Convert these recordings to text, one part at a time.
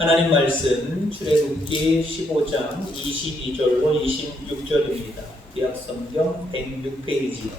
하나님 말씀 출애굽기 15장 22절로 26절입니다. 구약성경 106페이지.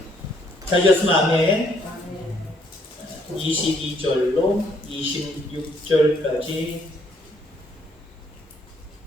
찾으셨으면 아멘. 22절로 26절까지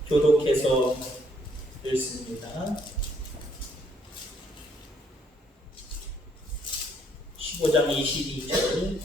교독해서 읽습니다. 15장 22절.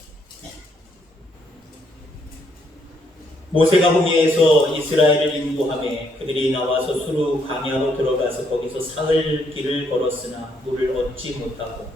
모세가 호미에서 이스라엘을 인도하며 그들이 나와서 수르 광야로 들어가서 거기서 사흘 길을 걸었으나 물을 얻지 못하고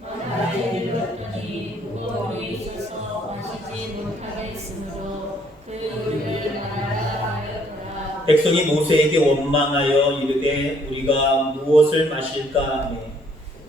만화에 이르렀더니 무거움이 있어서 마시지 못하게 했으므로 그 물을 마르다 하였더라. 백성이 모세에게 원망하여 이르되 우리가 무엇을 마실까 하매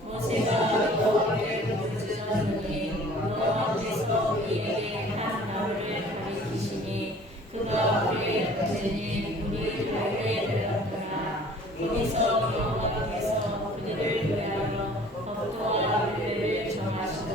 모세가 여호와께 부르짖었더니 여호와께서 그에게 한 나무를 가리키시니 그가 그의 가지니 물을 달게 되었더라. 거기서 여호와께서 그들을 위하여 법도와 규례를 정하시고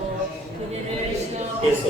그들을 그래서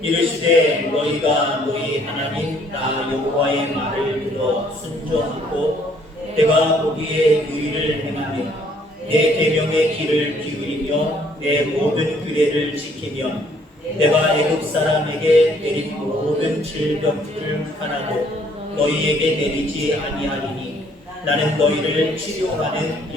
이르시되 너희가 너희 하나님 나 여호와의 말을 들어 순종하고 내가 보기에 의를 행하며 내 계명의 길을 기울이며 내 모든 규례를 지키면 내가 애굽 사람에게 내린 모든 질병을 하나도 너희에게 내리지 아니하리니 나는 너희를 치료하는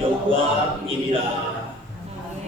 여호와님이라.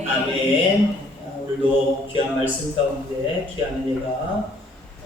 아멘. 오늘도 귀한 말씀 가운데 귀한 은혜가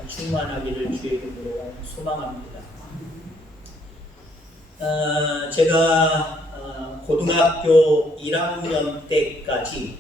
충만하기를 주의 이름으로 소망합니다. 제가 고등학교 1학년 때까지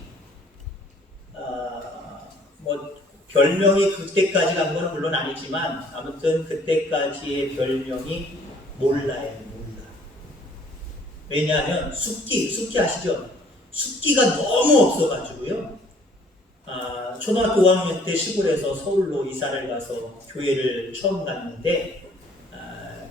별명이 그때까지 간 거는 물론 아니지만 아무튼 그때까지의 별명이 몰라요. 몰라. 왜냐하면 숙기 아시죠? 숙기가 너무 없어가지고요. 초등학교 5학년 때 시골에서 서울로 이사를 가서 교회를 처음 갔는데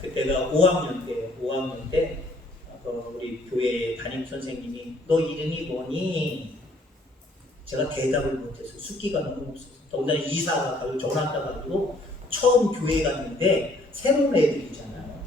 그때가 5학년 때 우리 교회 담임 선생님이 너 이름이 뭐니? 제가 대답을 못해서 숙기가 너무 없어서 더군다나 이사가 가고 전학 가가지고 처음 교회 갔는데 새로운 애들이잖아요.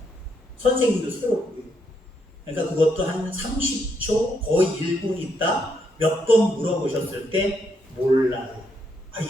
선생님도 새롭고요. 그러니까 그것도 한 30초 거의 1분 있다 몇 번 물어보셨을 때 몰라요.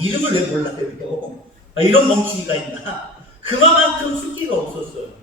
이름을 왜 몰라요? 이런 멍청이가 있나? 그만큼 숙기가 없었어요.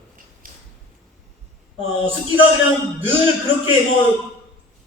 숙기가 그냥 늘 그렇게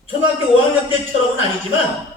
초등학교 5학년 때처럼은 아니지만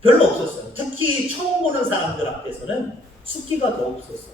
별로 없었어요. 특히 처음 보는 사람들 앞에서는 숙기가 더 없었어요.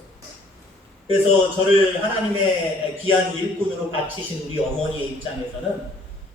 그래서 저를 하나님의 귀한 일꾼으로 바치신 우리 어머니의 입장에서는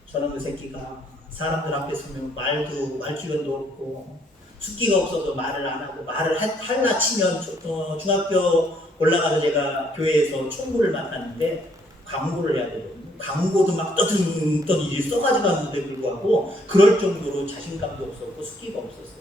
저는 그 새끼가 사람들 앞에 서면 말주변도 없고 숙기가 없어서 말을 안 하고 말을 할라 치면 중학교 올라가서 제가 교회에서 총무를 맡았는데 광고를 해야 되거든요. 광고도 막 떠든 일이 써가지고 왔는데 불구하고 그럴 정도로 자신감도 없었고 숙기가 없었어요.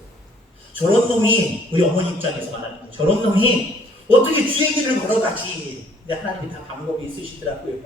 저런 놈이 우리 어머니 입장에서 말하는 거예요. 저런 놈이 어떻게 주의 길을 걸어가지. 근데 하나님이 다 방법이 있으시더라고요.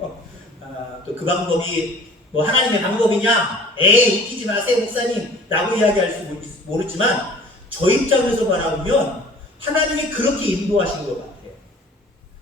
또 그 방법이 하나님의 방법이냐? 에이 웃기지 마세요 목사님 라고 이야기할 수 모르지만 저 입장에서 바라보면 하나님이 그렇게 인도하신 것 같아요.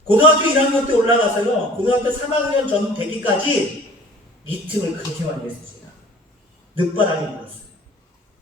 고등학교 1학년 때 올라가서요 고등학교 3학년 전 되기까지 미팅을 그렇게 많이 했어요. 늦바람이 불었어요.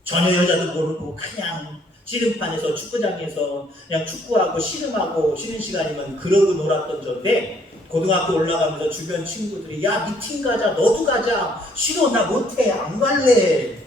전혀 여자도 모르고 그냥 씨름판에서 축구장에서 그냥 축구하고 씨름하고 쉬는 시간이면 그러고 놀았던 저인데 고등학교 올라가면서 주변 친구들이 야 미팅 가자 너도 가자 싫어 나 못해 안 갈래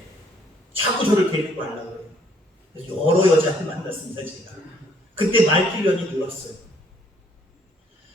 자꾸 저를 데리고 가려고 해요. 그래서 여러 여자를 만났습니다. 제가 그때 말필연이 늘었어요.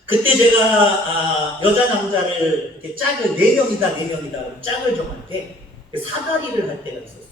그때 제가 여자 남자를 이렇게 짝을 4명이다 짝을 정할 때 사다리를 할 때가 있었어요.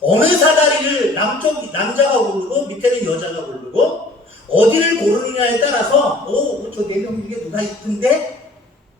어느 사다리를 남자가 고르고 밑에는 여자가 고르고 어디를 고르느냐에 따라서 저 4명 중에 누가 이쁜데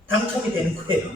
당첨이 되는 거예요.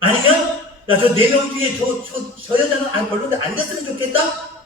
아니면 저 4명 중에 저 여자는 별로인데 안 됐으면 좋겠다?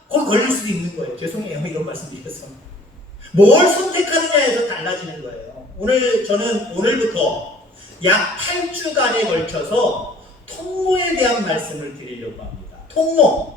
거기 걸릴 수도 있는 거예요. 죄송해요. 이런 말씀 드려서. 뭘 선택하느냐에서 달라지는 거예요. 저는 오늘부터 약 8주간에 걸쳐서 통모에 대한 말씀을 드리려고 합니다. 통모.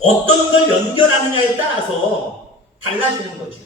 어떤 걸 연결하느냐에 따라서 달라지는 거죠.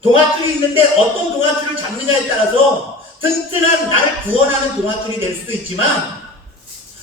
동아줄이 있는데 어떤 동아줄을 잡느냐에 따라서 튼튼한 나를 구원하는 동아줄이 될 수도 있지만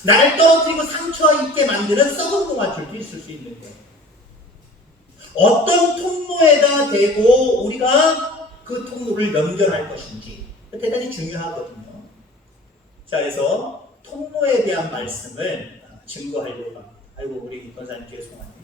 나를 떨어뜨리고 상처 입게 만드는 썩은 동아줄도 있을 수 있는데 어떤 통로에다 대고 우리가 그 통로를 연결할 것인지 대단히 중요하거든요. 자, 그래서 통로에 대한 말씀을 증거하려고 합니다. 아이고 우리 권사님 죄송하네요.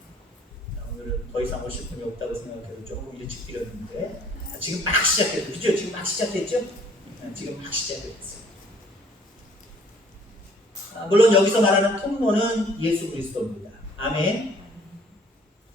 오늘은 더 이상 오실 분이 없다고 생각해서 조금 일찍 드렸는데 지금 막 시작했죠. 그죠? 지금 막 시작했죠? 지금 막 시작했어요. 물론 여기서 말하는 통로는 예수 그리스도입니다. 아멘.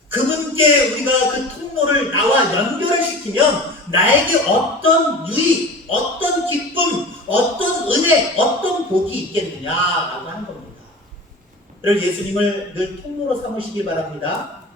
그분께 우리가 그 통로를 나와 연결을 시키면 나에게 어떤 유익, 어떤 기쁨, 어떤 은혜, 어떤 복이 있겠느냐라고 하는 겁니다. 그래서 예수님을 늘 통로로 삼으시기 바랍니다.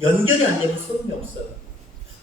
연결이 안 되면 소용이 없어요.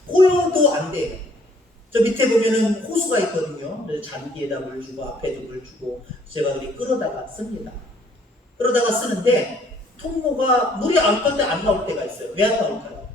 꼬여도 안 돼요. 저 밑에 보면은 호수가 있거든요. 그래서 잔디에다 물 주고 앞에도 물 주고 제가 우리 끌어다가 씁니다. 끌어다가 쓰는데 통로가 물이 안 건데 안 나올 때가 있어요. 왜 안 나올까요?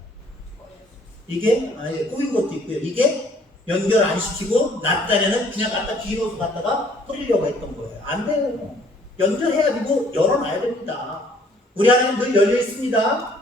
이게 꼬인 것도 있고요. 이게 연결 안 시키고 낮단에는 그냥 갖다 뒤로서 갖다가 뿌리려고 했던 거예요. 안 돼요. 연결해야 되고 열어놔야 됩니다. 우리 하나님 늘 열려 있습니다.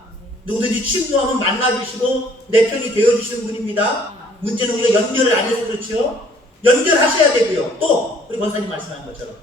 누구든지 침노하면 만나주시고 내 편이 되어주시는 분입니다. 문제는 우리가 연결을 안 해서 그렇죠. 연결하셔야 되고요. 또 우리 권사님 말씀하신 것처럼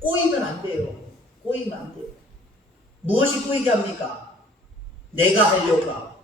꼬이면 안 돼요. 꼬이면 안 돼요. 무엇이 꼬이게 합니까? 내가 하려고 하고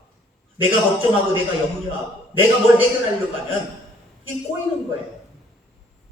내가 걱정하고 내가 염려하고 내가 뭘 해결하려고 하면 이게 꼬이는 거예요.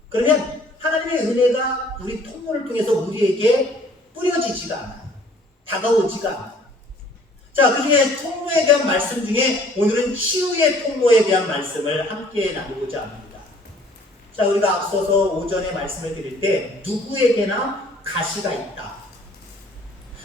그러면 하나님의 은혜가 우리 통로를 통해서 우리에게 뿌려지지가 않아요. 다가오지가 않아요. 자, 그 중에 통로에 대한 말씀 중에 오늘은 치유의 통로에 대한 말씀을 함께 나누고자 합니다. 자, 우리가 앞서서 오전에 말씀을 드릴 때 누구에게나 가시가 있다.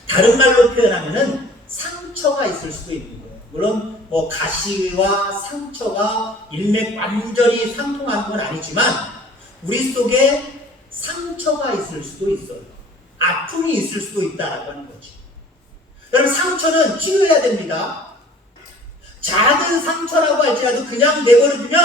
다른 말로 표현하면은 상처가 있을 수도 있는 거예요. 물론 뭐 가시와 상처가 일맥완전히 상통하는 건 아니지만 우리 속에 상처가 있을 수도 있어요. 아픔이 있을 수도 있다라고 하는 거지. 여러분 상처는 치료해야 됩니다. 작은 상처라고 할지라도 그냥 내버려두면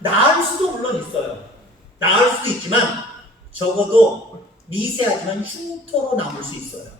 나을 수도 물론 있어요. 나을 수도 있지만 적어도 미세하지만 흉터로 남을 수 있어요.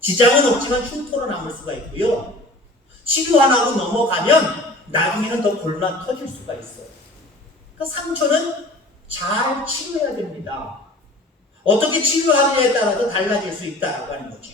지장은 없지만 흉터로 남을 수가 있고요. 치료 안 하고 넘어가면 나중에는 더 골마 터질 수가 있어요. 그러니까 상처는 잘 치료해야 됩니다. 어떻게 치료하느냐에 따라서 달라질 수 있다라고 하는 거죠.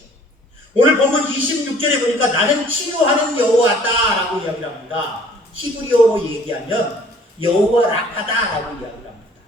오늘 본문 26절에 보니까 나는 치료하는 여호와다라고 이야기를 합니다. 히브리어로 얘기하면 여호와 라파다라고 이야기를 합니다.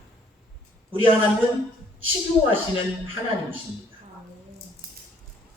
우리 하나님은 치료하시는 하나님이십니다.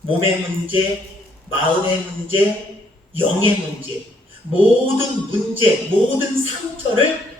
몸의 문제, 마음의 문제, 영의 문제, 모든 상처를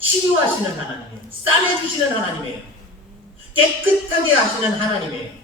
치유하시는 하나님이에요. 싸매주시는 하나님이에요. 깨끗하게 하시는 하나님이에요.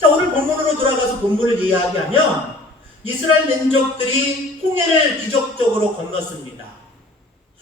자, 오늘 본문으로 돌아가서 본문을 이야기하면 이스라엘 민족들이 홍해를 기적적으로 건넜습니다.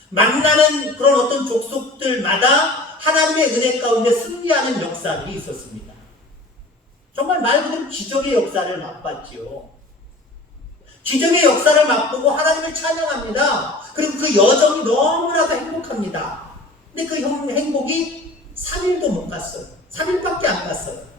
만나는 그런 어떤 족속들마다 하나님의 은혜 가운데 승리하는 역사들이 있었습니다. 정말 말 그대로 기적의 역사를 맛봤지요. 기적의 역사를 맛보고 하나님을 찬양합니다. 그리고 그 여정이 너무나도 행복합니다. 근데 그 행복이 3일도 못 갔어요. 3일밖에 안 갔어요.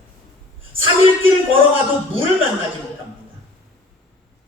3일 길을 걸어가도 물을 만나지 못합니다.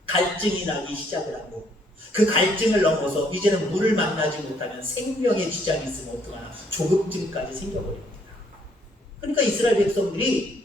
갈증이 나기 시작을 하고 그 갈증을 넘어서 이제는 물을 만나지 못하면 생명의 지장이 있으면 어떡하나 조급증까지 생겨버립니다. 그러니까 이스라엘 백성들이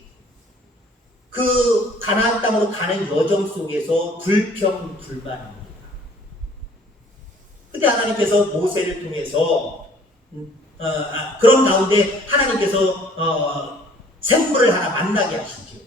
그 가나안 땅으로 가는 여정 속에서 불평불만합니다. 그때 하나님께서 모세를 통해서 그런 가운데 하나님께서 샘물을 하나 만나게 하시죠.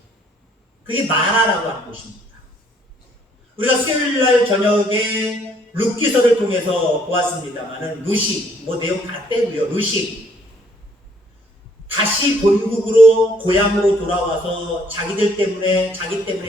그게 마라라고 하는 곳입니다. 우리가 수요일날 저녁에 룻기서를 통해서 보았습니다만은 루시, 내용 다 빼고요. 루시 다시 본국으로 고향으로 돌아와서 자기 때문에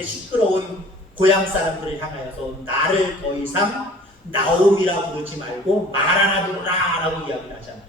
시끄러운 고향 사람들을 향하여서 나를 더 이상 나옴이라 부르지 말고 마라라 부르라라고 이야기를 하잖아요.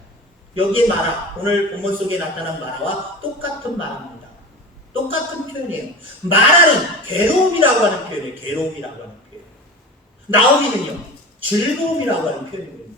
여기에 마라, 오늘 본문 속에 나타난 마라와 똑같은 마라입니다. 똑같은 표현이에요. 마라는 괴로움이라고 하는 표현이에요. 괴로움이라고 하는 표현. 나오미는요, 즐거움이라고 하는 표현이거든요.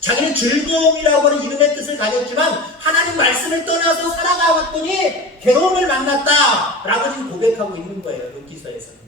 자기는 즐거움이라고 하는 이름의 뜻을 가졌지만 하나님 말씀을 떠나서 살아가봤더니 괴로움을 만났다라고 지금 고백하고 있는 거예요. 룻기서에서는.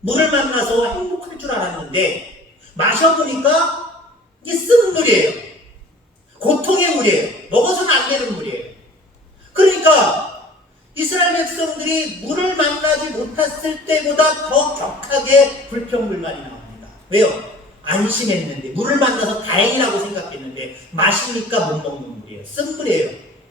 물을 만나서 행복할 줄 알았는데 마셔보니까 이게 쓴 물이에요. 고통의 물이에요. 먹어서는 안 되는 물이에요. 그러니까 이스라엘 백성들이 물을 만나지 못했을 때보다 더 격하게 불평불만이 나옵니다. 왜요? 안심했는데, 물을 만나서 다행이라고 생각했는데 마시니까 못 먹는 물이에요. 쓴 물이에요.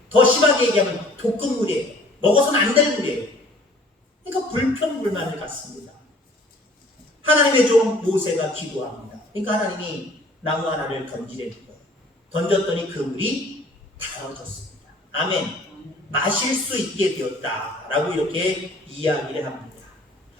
더 심하게 얘기하면 독극 물이에요. 먹어서는 안 될 물이에요. 그러니까 불평불만을 갖습니다. 하나님의 종 모세가 기도합니다. 그러니까 하나님이 나무 하나를 던지라는 거예요. 던졌더니 그 물이 달아졌습니다. 아멘. 마실 수 있게 되었다라고 이렇게 이야기를 합니다.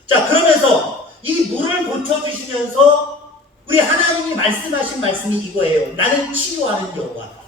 자, 그러면서 이 물을 고쳐주시면서 우리 하나님이 말씀하신 말씀이 이거예요. 나는 치료하는 여호와다.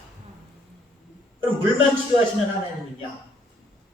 그럼 물만 치료하시는 하나님이냐?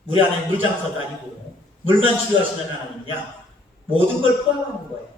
우리 하나님 물장사도 아니고 물만 치료하시는 하나님이냐? 모든 걸 포함하는 거예요.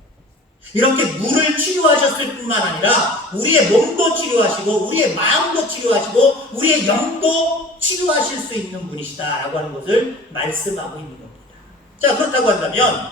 이렇게 물을 치료하셨을 뿐만 아니라 우리의 몸도 치료하시고 우리의 마음도 치료하시고 우리의 영도 치료하실 수 있는 분이시다라고 하는 것을 말씀하고 있는 겁니다. 자, 그렇다고 한다면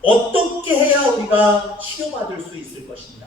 어떻게 해야 우리가 치료받을 수 있을 것인가?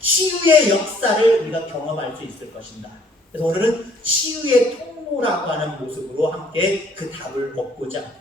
치유의 역사를 우리가 경험할 수 있을 것인가? 그래서 오늘은 치유의 통로라고 하는 모습으로 함께 그 답을 얻고자 합니다.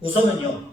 우선은요,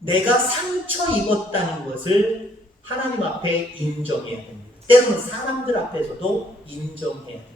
내가 상처 입었다는 것을 하나님 앞에 인정해야 됩니다. 때로는 사람들 앞에서도 인정해야 됩니다.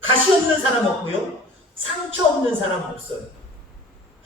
가시 없는 사람 없고요, 상처 없는 사람 없어요.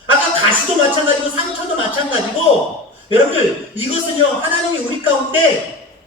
아까 가시도 마찬가지고 상처도 마찬가지고, 여러분들 이것은요 하나님이 우리 가운데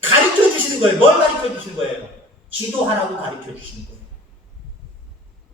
가르쳐 주시는 거예요. 뭘 가르쳐 주시는 거예요? 기도하라고 가르쳐 주시는 거예요.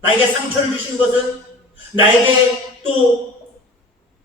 나에게 상처를 주시는 것은, 나에게 또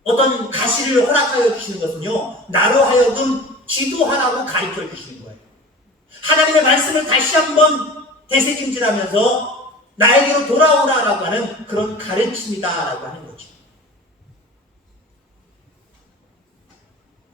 어떤 가시를 허락하여 주시는 것은요, 나로 하여금 기도하라고 가르쳐 주시는 거예요. 하나님의 말씀을 다시 한번 되새김질하면서 나에게로 돌아오라라고 하는 그런 가르침이다라고 하는 거죠.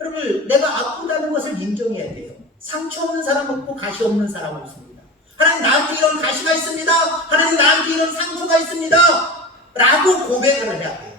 여러분, 내가 아프다는 것을 인정해야 돼요. 상처 없는 사람 없고 가시 없는 사람 없습니다. 하나님, 나한테 이런 가시가 있습니다. 하나님, 나한테 이런 상처가 있습니다. 라고 고백을 해야 돼요.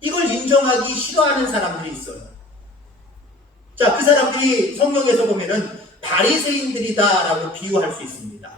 이걸 인정하기 싫어하는 사람들이 있어요. 자, 그 사람들이 성경에서 보면은 바리새인들이다라고 비유할 수 있습니다.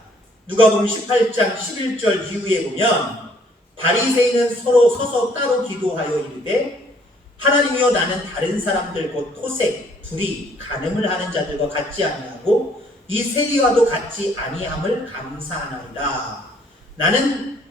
누가복음 18장 11절 이후에 보면 바리새인은 서로 서서 따로 기도하여 이르되, 하나님이여, 나는 다른 사람들 곧 토색, 불의, 간음을 하는 자들과 같지 아니하고 이 세리와도 같지 아니함을 감사하나이다. 나는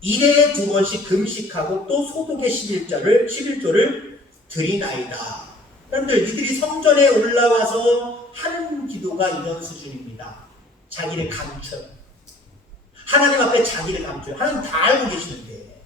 일에 2번씩 금식하고 또 소독의 11조를 드리나이다. 여러분들, 이들이 성전에 올라와서 하는 기도가 이런 수준입니다. 자기를 감춰요. 하나님 앞에 자기를 감춰요. 하나님 다 알고 계시는데,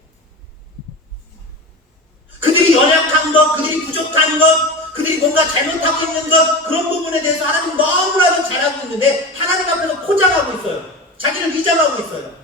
그들이 연약한 것, 그들이 부족한 것, 그들이 뭔가 잘못하고 있는 것, 그런 부분에 대해서 하나님 너무나도 잘 알고 있는데 하나님 앞에서 포장하고 있어요. 자기를 위장하고 있어요.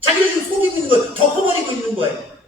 자기를 지금 속이고 있는 거예요. 덮어버리고 있는 거예요.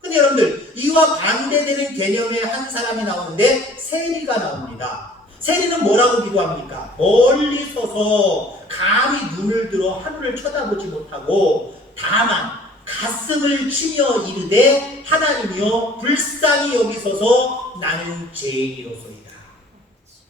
근데 여러분들, 이와 반대되는 개념의 한 사람이 나오는데 세리가 나옵니다. 세리는 뭐라고 기도합니까? 멀리 서서 감히 눈을 들어 하늘을 쳐다보지 못하고 다만 가슴을 치며 이르되, 하나님이여, 불쌍히 여기소서, 나는 죄인이로소이다.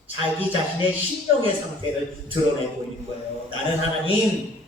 자기 자신의 심령의 상태를 드러내고 있는 거예요. 나는 하나님,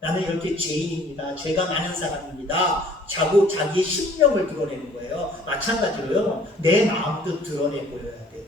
나는 이렇게 죄인입니다. 죄가 많은 사람입니다. 자기의 심령을 드러내는 거예요. 마찬가지로요, 내 마음도 드러내 보여야 돼요.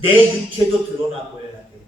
내 육체도 드러나 보여야 돼요.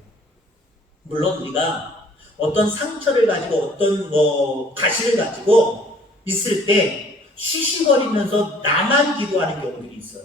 물론 우리가 어떤 상처를 가지고 어떤 가시를 가지고 있을 때 쉬쉬거리면서 나만 기도하는 경우들이 있어요.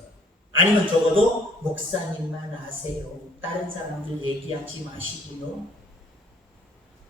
아니면 적어도 목사님만 아세요. 다른 사람들 얘기하지 마시고요.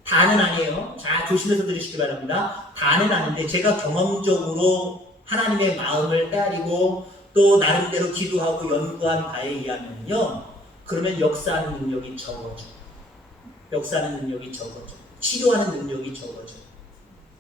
다는 아니에요. 자, 조심해서 들으시기 바랍니다. 다는 아닌데 제가 경험적으로 하나님의 마음을 헤아리고 또 나름대로 기도하고 연구한 바에 의하면요, 그러면 역사하는 능력이 적어져. 역사하는 능력이 적어져. 치료하는 능력이 적어져.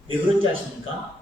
왜 그런지 아십니까?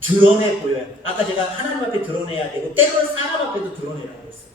드러내 보여요. 아까 제가 하나님 앞에 드러내야 되고 때로는 사람 앞에도 드러내라고 했어요.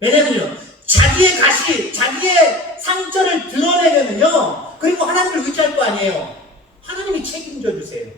왜냐면요, 자기의 가시, 자기의 상처를 드러내면요, 그리고 하나님을 의지할 거 아니에요. 하나님이 책임져 주세요.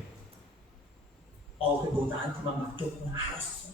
그래, 너 나한테만 맡겼구나. 알았어.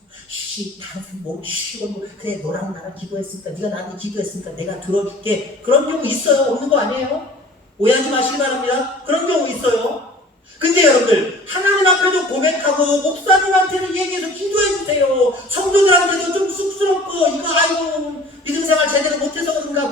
다른 사람 뭐 쉬고 뭐, 그래, 너랑 나랑 기도했으니까, 네가 나한테 기도했으니까 내가 들어줄게. 그런 경우 있어요. 없는 거 아니에요? 오해하지 마시기 바랍니다. 그런 경우 있어요. 근데 여러분들, 하나님 앞에도 고백하고 목사님한테도 얘기해서 기도해 주세요. 성도들한테도 좀 쑥스럽고 이거 아이고 믿음 생활 제대로 못해서 그런가,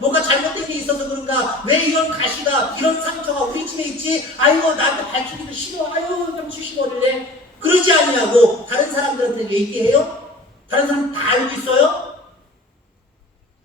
뭐가 잘못된 게 있어서 그런가, 왜 이런 가시가, 이런 상처가 우리 집에 있지, 아이고 나한테 밝히기도 싫어, 아이고 좀 쉬시거든요. 그러지 아니하고 다른 사람들한테 얘기해요? 다른 사람 다 알고 있어요?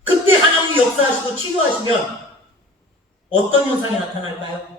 그때 하나님이 역사하시고 치료하시면 어떤 현상이 나타날까요?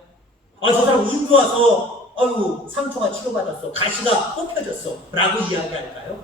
저 사람 운 좋아서 아이고 상처가 치료받았어, 가시가 뽑혀졌어 라고 이야기할까요?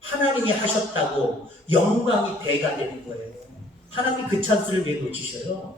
하나님이 하셨다고 영광이 배가 되는 거예요. 하나님이 그 찬스를 왜 놓치셔요?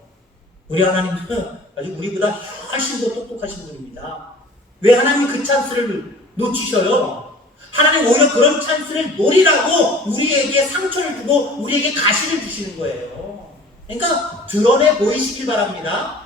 우리 하나님은 아주 우리보다 훨씬 더 똑똑하신 분입니다. 왜 하나님이 그 찬스를 놓치셔요? 하나님 오히려 그런 찬스를 노리라고 우리에게 상처를 주고 우리에게 가시를 주시는 거예요. 그러니까 드러내 보이시길 바랍니다.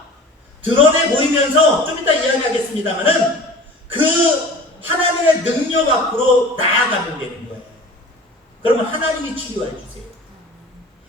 드러내 보이면서 좀 이따 이야기하겠습니다만은 그 하나님의 능력 앞으로 나아가면 되는 거예요. 그러면 하나님이 치료해 주세요.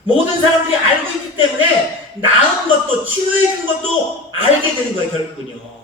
모든 사람들이 알고 있기 때문에 나은 것도 치료해 준 것도 알게 되는 거예요, 결국은요.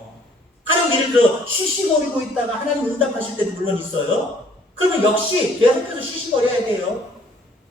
하나님 예를 들어 쉬쉬거리고 있다가 하나님 응답하실 때도 물론 있어요. 그러면 역시 계속해서 쉬쉬거려야 돼요.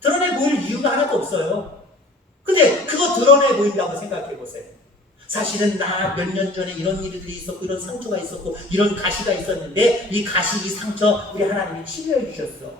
드러내 보일 이유가 하나도 없어요. 근데 그거 드러내 보인다고 생각해 보세요. 사실은 나 몇 년 전에 이런 일들이 있었고 이런 상처가 있었고 이런 가시가 있었는데 이 가시, 이 상처 우리 하나님이 치료해 주셨어.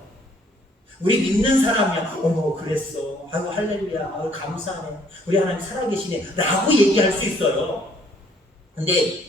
우리 믿는 사람이야. 어머 그랬어. 아유 할렐루야. 아유 감사하네. 우리 하나님 살아계시네. 라고 얘기할 수 있어요. 근데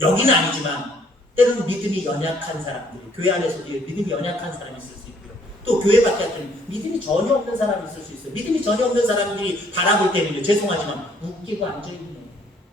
여기는 아니지만 때로는 믿음이 연약한 사람들이, 교회 안에서도 믿음이 연약한 사람이 있을 수 있고요. 또 교회 밖에 믿음이 전혀 없는 사람이 있을 수 있어요. 믿음이 전혀 없는 사람들이 바라볼 때는요, 죄송하지만 웃기고 앉아있네.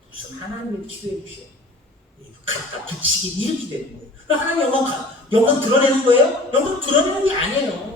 무슨 하나님이 치료해 주셔. 갖다 붙이기 이렇게 되는 거예요. 하나님 영광 드러내는 거예요? 영광 드러내는 게 아니에요.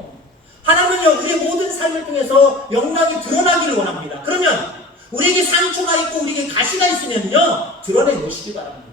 하나님은요, 우리의 모든 삶을 통해서 영광이 드러나기를 원합니다. 그러면 우리에게 상처가 있고 우리에게 가시가 있으면요, 드러내 놓으시기 바랍니다.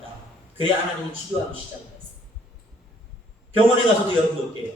그래야 하나님이 치료하기 시작했어요. 병원에 가서도 여러분 볼게요.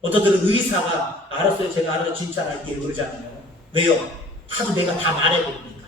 어떤 들은 의사가 알았어요, 제가 알아서 진찰할게요 그러잖아요. 왜요? 하도 내가 다 말해버리니까.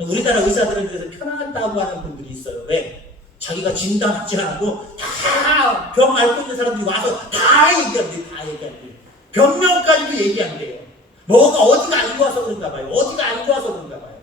우리나라 의사들은 그래서 편하다고 하는 분들이 있어요. 왜? 자기가 진단하지 않고 다 병 앓고 있는 사람들이 와서 다 얘기한대요. 다 얘기한대요. 병명까지도 얘기한대요. 뭐가 어디가 안 좋아서 그런가 봐요. 어디가 안 좋아서 그런가 봐요.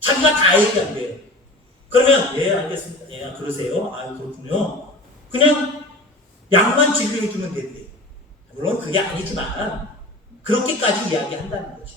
자기가 다 얘기한대요. 그러면 예 알겠습니다. 예 그러세요. 아유 그렇군요. 그냥 약만 진료해 주면 된대요. 물론 그게 아니지만 그렇게까지 이야기한다는 거죠.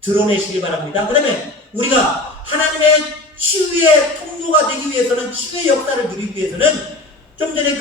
드러내시기 바랍니다. 그다음에 우리가 하나님의 치유의 통로가 되기 위해서는, 치유의 역사를 누리기 위해서는 좀 전에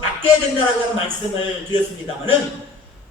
맡겨야 된다라고 하는 말씀을 드렸습니다만은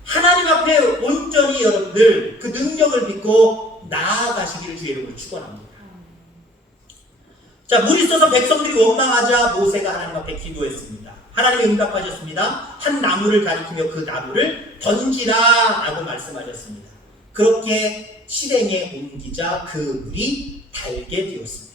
하나님 앞에 온전히 여러분들 그 능력을 믿고 나아가시기를 주의 이름으로 축원합니다. 자, 물이 있어서 백성들이 원망하자 모세가 하나님 앞에 기도했습니다. 하나님이 응답하셨습니다. 한 나무를 가리키며 그 나무를 던지라 라고 말씀하셨습니다. 그렇게 실행에 옮기자 그 물이 달게 되었습니다.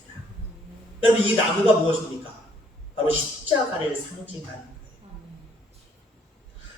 여러분 이 나무가 무엇입니까? 바로 십자가를 상징하는 거예요.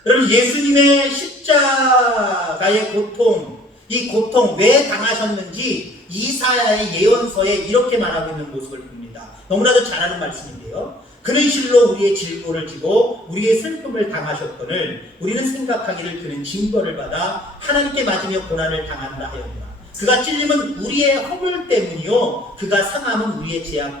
여러분 예수님의 십자가의 고통, 이 고통 왜 당하셨는지 이사야의 예언서에 이렇게 말하고 있는 모습을 봅니다. 너무나도 잘 아는 말씀인데요. 그는 실로 우리의 질고를 지고 우리의 슬픔을 당하셨거늘 우리는 생각하기를 그는 징벌을 받아 하나님께 맞으며 고난을 당한다 하였노라. 그가 찔림은 우리의 허물 때문이요 그가 상함은 우리의 죄악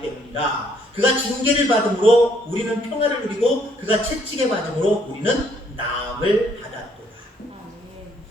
때문이라. 그가 징계를 받음으로 우리는 평화를 누리고 그가 채찍에 맞음으로 우리는 나음을 받았도다.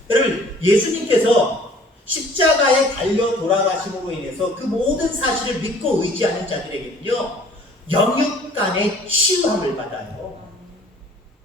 여러분 예수님께서 십자가에 달려 돌아가심으로 인해서 그 모든 사실을 믿고 의지하는 자들에게는요 영육간의 치유함을 받아요.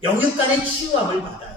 영육간의 치유함을 받아요.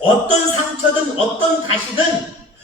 어떤 상처든 어떤 가시든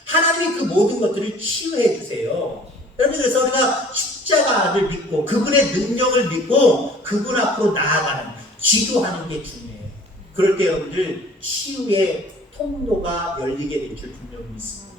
하나님이 그 모든 것들을 치유해 주세요. 여러분 그래서 우리가 십자가를 믿고 그분의 능력을 믿고 그분 앞으로 나아가는, 기도하는 게 중요해요. 그럴 때 여러분들 치유의 통로가 열리게 될 줄 분명히 믿습니다.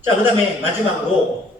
자, 그 다음에 마지막으로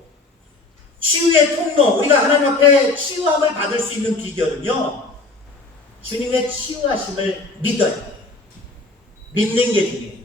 치유의 통로, 우리가 하나님 앞에 치유함을 받을 수 있는 비결은요, 주님의 치유하심을 믿어야 돼요. 믿는 게 중요해요.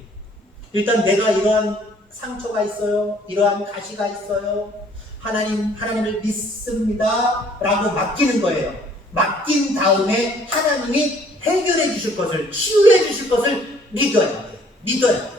일단 내가 이러한 상처가 있어요, 이러한 가시가 있어요, 하나님을 믿습니다 라고 맡기는 거예요. 맡긴 다음에 하나님이 해결해 주실 것을, 치유해 주실 것을 믿어야 돼요. 믿어야 돼요.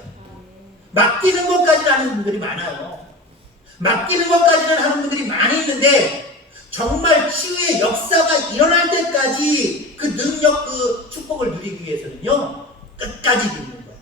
맡기는 것까지는 하는 분들이 많아요. 맡기는 것까지는 하는 분들이 많이 있는데, 정말 치유의 역사가 일어날 때까지 그 능력, 그 축복을 누리기 위해서는요, 끝까지 믿는 거예요.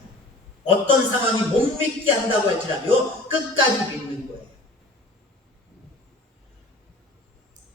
어떤 상황이 못 믿게 한다고 할지라도 끝까지 믿는 거예요.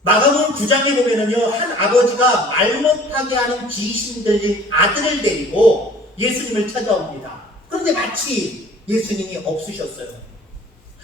마가복음 9장에 보면은요, 한 아버지가 말 못하게 하는 귀신 들린 아들을 데리고 예수님을 찾아옵니다. 그런데 마치 예수님이 없으셨어요.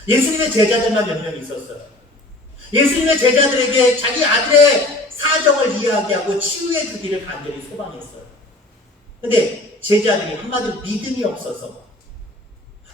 예수님의 제자들만 몇 명 있었어요. 예수님의 제자들에게 자기 아들의 사정을 이야기하고 치유해 주기를 간절히 소망했어요. 근데 제자들이 한마디로 믿음이 없어서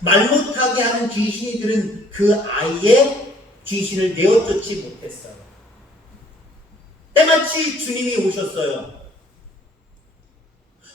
말 못하게 하는 귀신이 들은 그 아이의 귀신을 내어쫓지 못했어요. 때마치 주님이 오셨어요.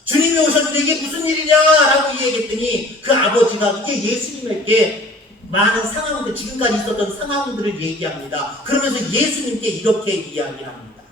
주님이 오셨는데 이게 무슨 일이냐라고 이야기했더니 그 아버지가 이게 예수님에게 많은 상황들, 지금까지 있었던 상황들을 얘기합니다. 그러면서 예수님께 이렇게 이야기합니다.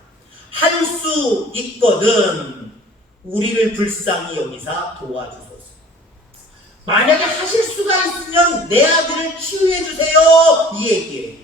할 수 있거든 우리를 불쌍히 여기사 도와주소서. 만약에 하실 수가 있으면 내 아들을 치유해 주세요, 이 얘기예요.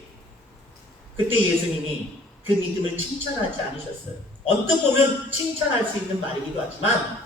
그때 예수님이 그 믿음을 칭찬하지 않으셨어요. 언뜻 보면 칭찬할 수 있는 말이기도 하지만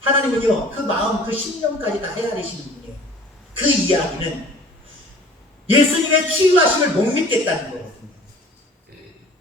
하나님은요, 그 마음, 그 심령까지 다 헤아리시는 분이에요. 그 이야기는 예수님의 치유하심을 못 믿겠다는 거거든요.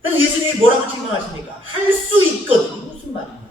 그래서 예수님이 뭐라고 책망하십니까? 할 수 있거든이 무슨 말이냐?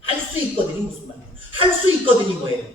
할 수 있거든이 무슨 말이냐? 할 수 있거든이 뭐예요?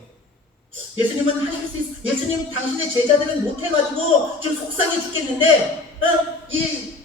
예수님은 하실 수 있어. 예수님 당신의 제자들은 못해가지고 지금 속상해 죽겠는데, 이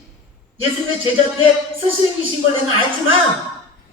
예수님의 제자들의 스승이신 걸 내가 알지만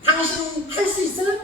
당신 할 수 있어요?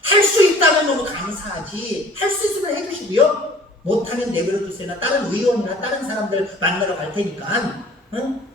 할 수 있다면 너무 감사하지. 할 수 있으면 해주시고요. 못하면 내버려 두세요. 다른 의원이나 다른 사람들 만나러 갈 테니까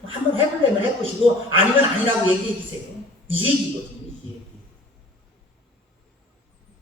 한번 해보려면 해보시고 아니면 아니라고 얘기해 주세요. 이 얘기거든요. 이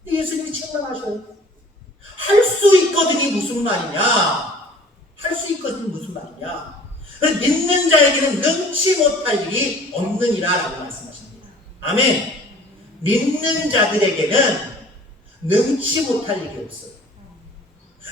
얘기. 예수님이 책망하셔요. 할 수 있거든이 무슨 말이냐? 할 수 있거든이 무슨 말이냐? 믿는 자에게는 능치 못할 일이 없느니라 라고 말씀하십니다. 아멘. 믿는 자들에게는 능치 못할 일이 없어요.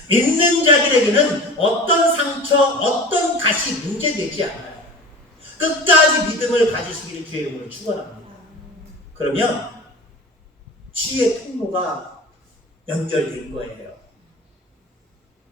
믿는 자들에게는 어떤 상처, 어떤 가시 문제되지 않아요. 끝까지 믿음을 가지시기를 주의 이름으로 축원합니다. 그러면 치유의 통로가 연결된 거예요.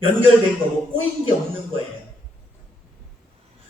연결된 거고 꼬인 게 없는 거예요.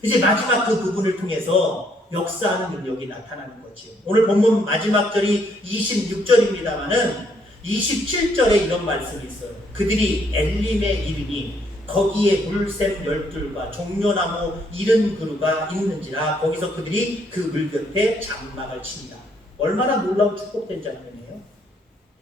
이제 마지막 그 부분을 통해서 역사하는 능력이 나타나는 거죠. 오늘 본문 마지막 절이 26절입니다만은 27절에 이런 말씀이 있어요. 그들이 엘림에 이르니 거기에 물샘 12과 종려나무 70그루가 있는지라 거기서 그들이 그 물 곁에 장막을 치니라. 얼마나 놀라운 축복된 장면이에요.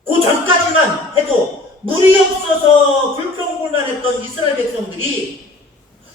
그 전까지만 해도 물이 없어서 불평불만했던 이스라엘 백성들이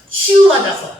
치유받아서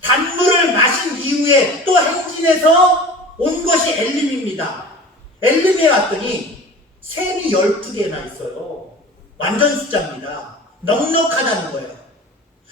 단물을 마신 이후에 또 행진해서 온 것이 엘림입니다. 엘림에 왔더니 샘이 12개나 있어요. 완전 숫자입니다. 넉넉하다는 거예요.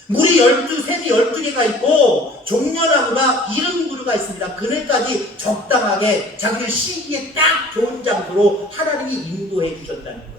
샘이 12개가 있고 종려나무가 70그루가 있습니다. 그늘까지 적당하게 자기들 쉬기에 딱 좋은 장소로 하나님이 인도해 주셨다는 거예요.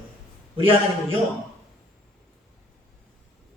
우리 하나님은요,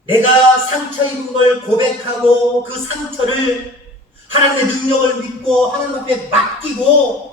내가 상처 입은 걸 고백하고 그 상처를 하나님의 능력을 믿고 하나님 앞에 맡기고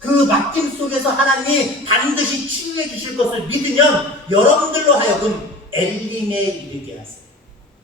그 맡김 속에서 하나님이 반드시 치유해 주실 것을 믿으면 여러분들로 하여금 엘림에 이르게 하세요.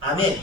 아멘.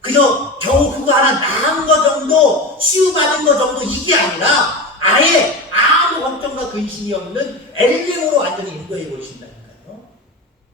그저 겨우 그거 하나 나은 거 정도, 치유받은 거 정도 이게 아니라 아예 아무 걱정과 근심이 없는 엘림으로 완전히 인도해 보신다니까요.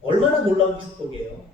얼마나 놀라운 축복이에요.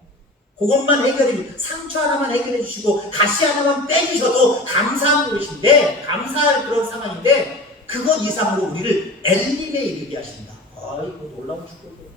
그것만 해결해, 상처 하나만 해결해 주시고 가시 하나만 빼주셔도 감사한 것인데, 감사할 그런 상황인데 그것 이상으로 우리를 엘림에 이르게 하신다. 이거 놀라운 축복이에요.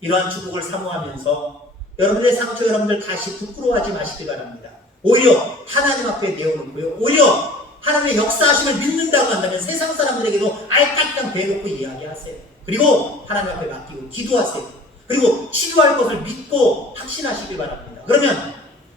이러한 축복을 사모하면서 여러분의 상처, 여러분들 다시 부끄러워하지 마시기 바랍니다. 오히려 하나님 앞에 내어놓고요, 오히려 하나님의 역사하심을 믿는다고 한다면 세상 사람들에게도 알까딱 대놓고 이야기하세요. 그리고 하나님 앞에 맡기고 기도하세요. 그리고 치료할 것을 믿고 확신하시길 바랍니다. 그러면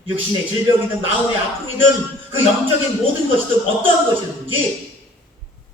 육신의 질병이든 마음의 아픔이든 그 영적인 모든 것이든 어떠한 것이든지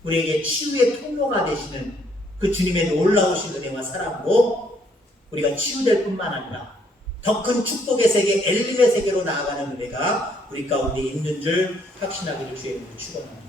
우리에게 치유의 통로가 되시는 그 주님의 놀라우신 은혜와 사랑으로 우리가 치유될 뿐만 아니라 더 큰 축복의 세계, 엘림의 세계로 나아가는 은혜가 우리 가운데 있는 줄 확신하기를 주의 이름으로 축원합니다.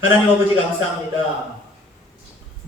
하나님 아버지 감사합니다.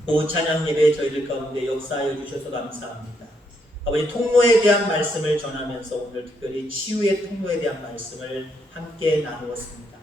오 찬양 예배 저희들 가운데 역사하여 주셔서 감사합니다. 아버지, 통로에 대한 말씀을 전하면서 오늘 특별히 치유의 통로에 대한 말씀을 함께 나누었습니다.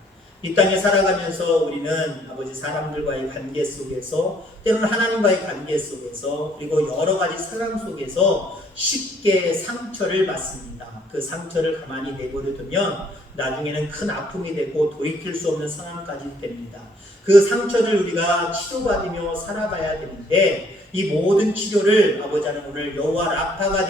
이 땅에 살아가면서 우리는 아버지 사람들과의 관계 속에서, 때로는 하나님과의 관계 속에서, 그리고 여러 가지 상황 속에서 쉽게 상처를 받습니다. 그 상처를 가만히 내버려 두면 나중에는 큰 아픔이 되고 돌이킬 수 없는 상황까지 됩니다. 그 상처를 우리가 치료받으며 살아가야 되는데, 이 모든 치료를 아버지 하나님 오늘 여호와 라파가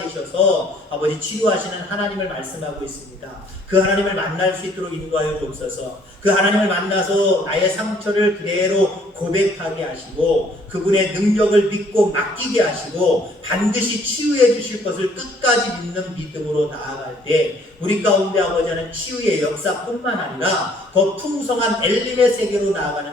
되셔서 아버지 치료하시는 하나님을 말씀하고 있습니다. 그 하나님을 만날 수 있도록 인도하여 주옵소서. 그 하나님을 만나서 나의 상처를 그대로 고백하게 하시고 그분의 능력을 믿고 맡기게 하시고 반드시 치유해 주실 것을 끝까지 믿는 믿음으로 나아갈 때 우리 가운데 아버지 하나님 치유의 역사뿐만 아니라 더 풍성한 엘림의 세계로 나아가는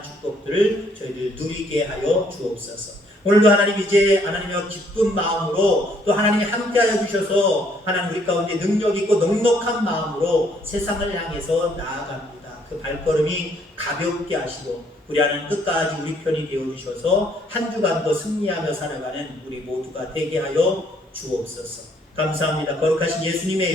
축복들을 저희들 누리게 하여 주옵소서. 오늘도 하나님 이제 하나님의 기쁜 마음으로 또 하나님이 함께하여 주셔서 하나님 우리 가운데 능력 있고 넉넉한 마음으로 세상을 향해서 나아갑니다. 그 발걸음이 가볍게 하시고 우리 하나님 끝까지 우리 편이 되어주셔서 한 주간도 승리하며 살아가는 우리 모두가 되게 하여 주옵소서. 감사합니다. 거룩하신 예수님의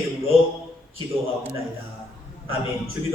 이름으로 기도하옵나이다. 아멘. 주기도